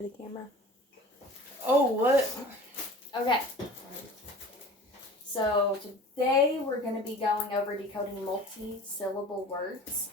The camera. Oh, what? Okay. So today we're going to be going over decoding multi-syllable words.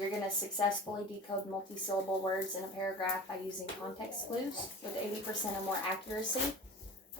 You're going to successfully decode multi-syllable words in a paragraph by using context clues with 80% or more accuracy.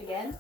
Again.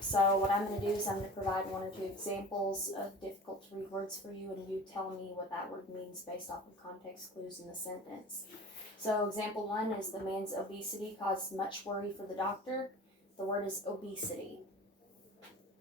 So what I'm going to do is I'm going to provide one or two examples of difficult to read words for you, and you tell me what that word means based off of context clues in the sentence. So example 1 is the man's obesity caused much worry for the doctor. The word is obesity.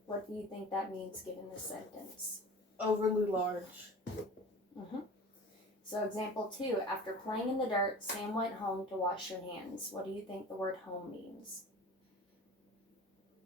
What do you think that means given this sentence? Overly large. So example 2, after playing in the dirt, Sam went home to wash her hands. What do you think the word home means?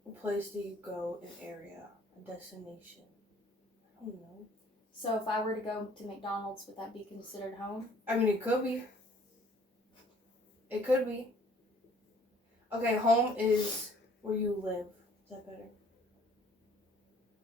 A place that you go, an area, a destination. I don't know. So if I were to go to McDonald's, would that be considered home? I mean, it could be. It could be. Okay, home is where you live. Is that better?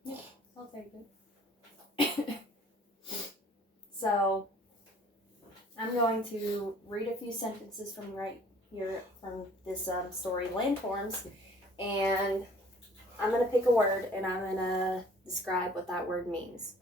Yeah, I'll take it. So, I'm going to read a few sentences from right here from this story, Landforms, and I'm going to pick a word and I'm going to describe what that word means.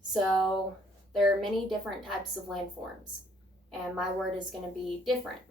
So, there are many different types of landforms, and my word is going to be different.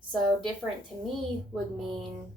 So, different to me would mean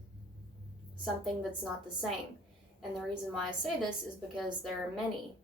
something that's not the same. And the reason why I say this is because there are many.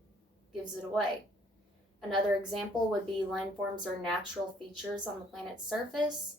Gives it away. Another example would be landforms are natural features on the planet's surface.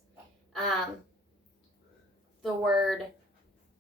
The word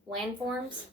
landforms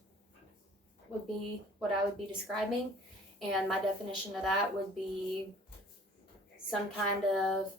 would be what I would be describing. And my definition of that would be some kind of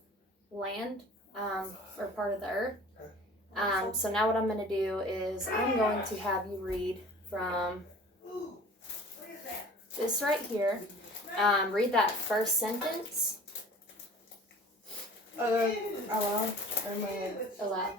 land or part of the earth. So now what I'm going to do is I'm going to have you read from this right here. Read that first sentence. Aloud. Aloud.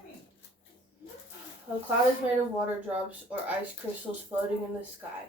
A cloud is made of water drops or ice crystals floating in the sky.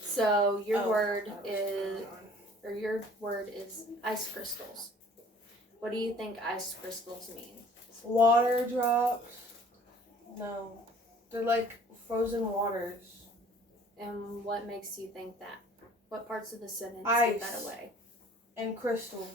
So your word is ice crystals. What do you think ice crystals mean? Water drops. No. They're like frozen waters. And what makes you think that? What parts of the sentence Ice. give that away? And crystals.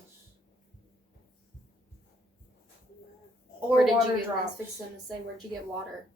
Or did water you get? drops. I was fixing to say, where'd you get water?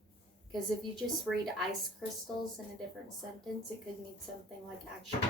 Because if you just read ice crystals in a different sentence, it could mean something like actual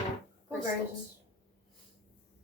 crystals.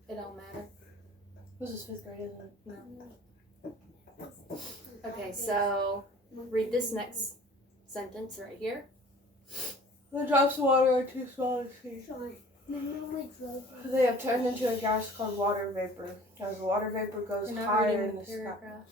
It don't matter. This is 5th grade, isn't it? No. Okay, so read this next sentence right here. The drops of water are too small to see. They have turned into a gas called water vapor. As the water vapor goes higher in the sky.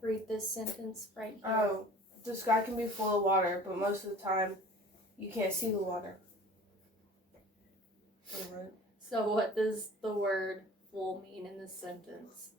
Read this sentence right here. Oh, the sky can be full of water, but most of the time you can't see the water. So what does the word full mean in this sentence?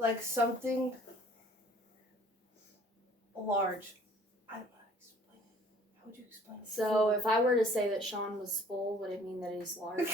Like something large. I don't know how to explain it. How would you explain it? So if I were to say that Sean was full, would it mean that he's large?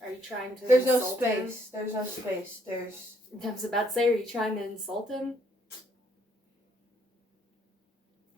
Are you trying to There's no insult space. There's no space. There's... I was about to say, are you trying to insult him?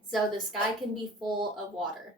So the sky can be full of water.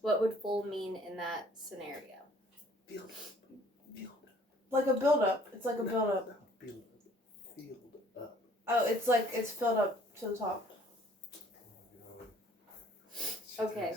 What would full mean in that scenario? Build. Like a build-up. It's like a build-up. Field up. Oh, it's like it's filled up to the top. Okay.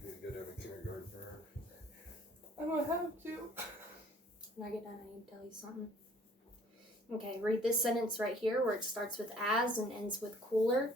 Need to go down to kindergarten for her. I don't have to. When I get done, I need to tell you something. Okay, read this sentence right here where it starts with as and ends with cooler.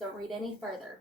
Don't read any further.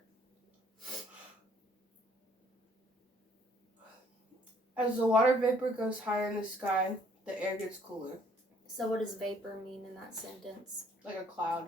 As the water vapor goes higher in the sky, the air gets cooler. So what does vapor mean in that sentence? Like a cloud.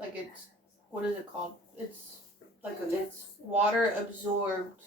Like it's... What is it called? It's like it's water absorbed,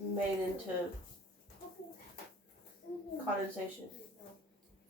made into condensation.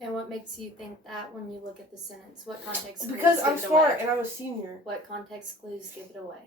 And what makes you think that when you look at the sentence? What context clues Because give I'm it smart away? and I'm a senior. What context clues give it away?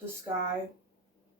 The sky,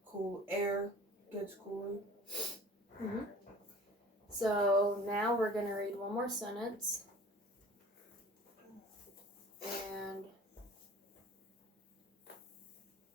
cool air, gets cooler. Mm-hmm. So now we're going to read one more sentence. And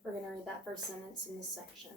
we're going to read that first sentence in this section.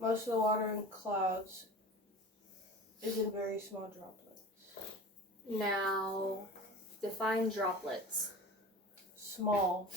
Most of the water in clouds is in very small droplets. Now, define droplets. Small.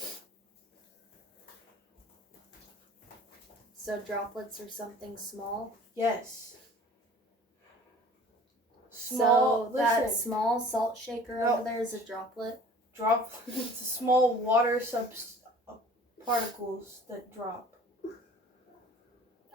So droplets are something small. Yes. Small. So that listen. small salt shaker No. over there is a droplet. It's a small water particles that drop.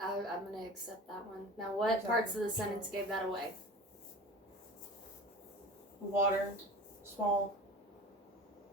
I'm going to accept that one. Now, what Exactly. parts of the sentence gave that away? Water. Small.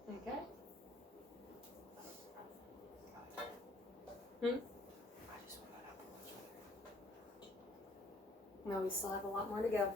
Okay. I just want that apple. No, we still have a lot more to go.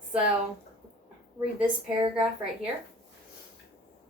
So, read this paragraph right here.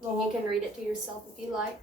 And you can read it to yourself if you like.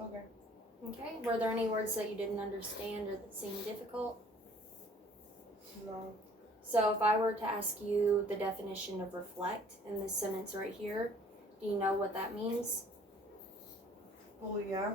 Okay. Okay. Were there any words that you didn't understand or that seemed difficult? No. So if I were to ask you the definition of reflect in this sentence right here, do you know what that means? Well, yeah.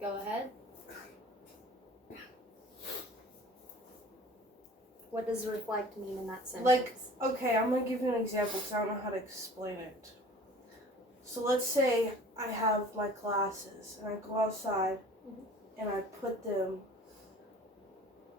Go ahead. What does reflect mean in that sentence? Like, okay, I'm gonna give you an example because I don't know how to explain it. So let's say I have my glasses and I go outside and I put them,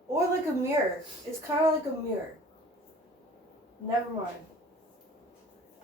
or like a mirror. It's kind of like a mirror. Never mind.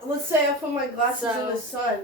Let's say I put my glasses in the sun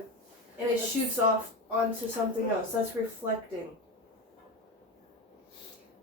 and it shoots off onto something else. That's reflecting.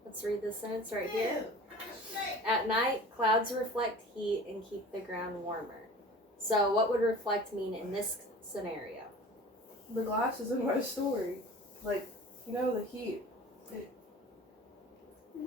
Let's read this sentence right here. At night, clouds reflect heat and keep the ground warmer. So what would reflect mean in this scenario? The glasses in my story. Like, you know, the heat.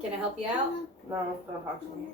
Can I help you out? No, don't talk to me.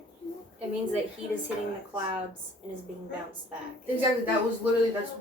It means that heat is hitting the clouds and is being bounced back. Exactly, that's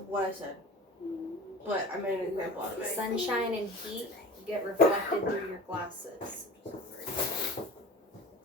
what I said. But I made an example out of it. Sunshine and heat get reflected through your glasses.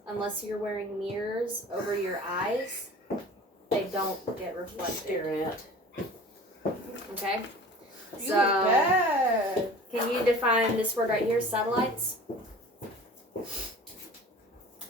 Unless you're wearing mirrors over your eyes, they don't get reflected. Stare at. Okay? You look bad. Can you define this word right here, satellites?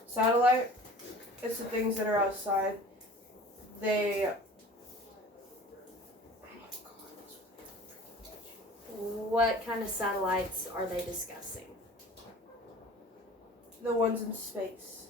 Satellite, it's the things that are outside. They. What kind of satellites are they discussing? The ones in space.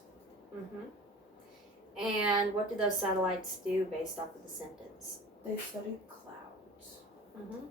Mm-hmm. And what do those satellites do based off of the sentence? They study clouds. Mm-hmm.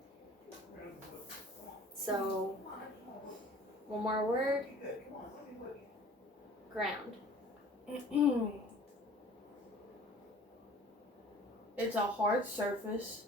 So, one more word. Ground. It's a hard surface.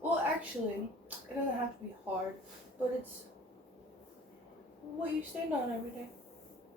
Well, actually, it doesn't have to be hard, but it's what you stand on every day.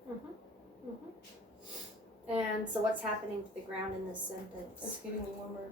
Mm-hmm. Mm-hmm. And so what's happening to the ground in this sentence? It's getting warmer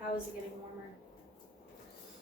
How is it getting warmer?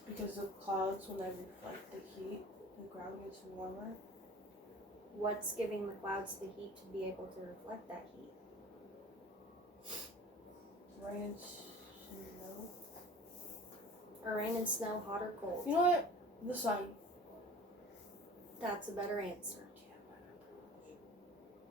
because of clouds. When they reflect the heat, the ground gets warmer. What's giving the clouds the heat to be able to reflect that heat? Rain and snow. Are rain and snow hot or cold? You know what? The sun. That's a better answer.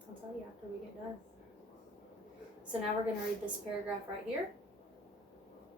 I'll tell you after we get done. So now we're going to read this paragraph right here.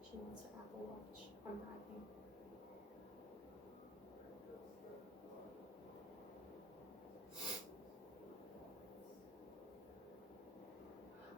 She wants her Apple Watch. I'm bragging.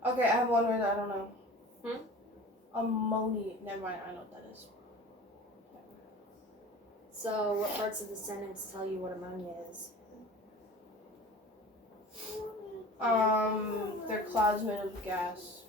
Okay, I have one word that I don't know. Hmm? Never mind, I know what that is. So what parts of the sentence tell you what ammonia is? They're clouds made of gas.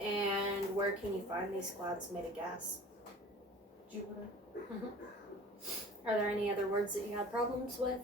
And where can you find these clouds made of gas? Jupiter. Are there any other words that you had problems with?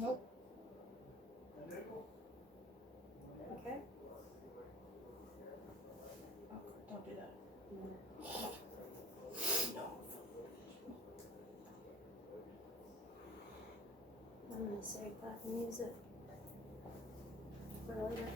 Nope. Okay. Oh, don't do that. I'm gonna save that and use it for later.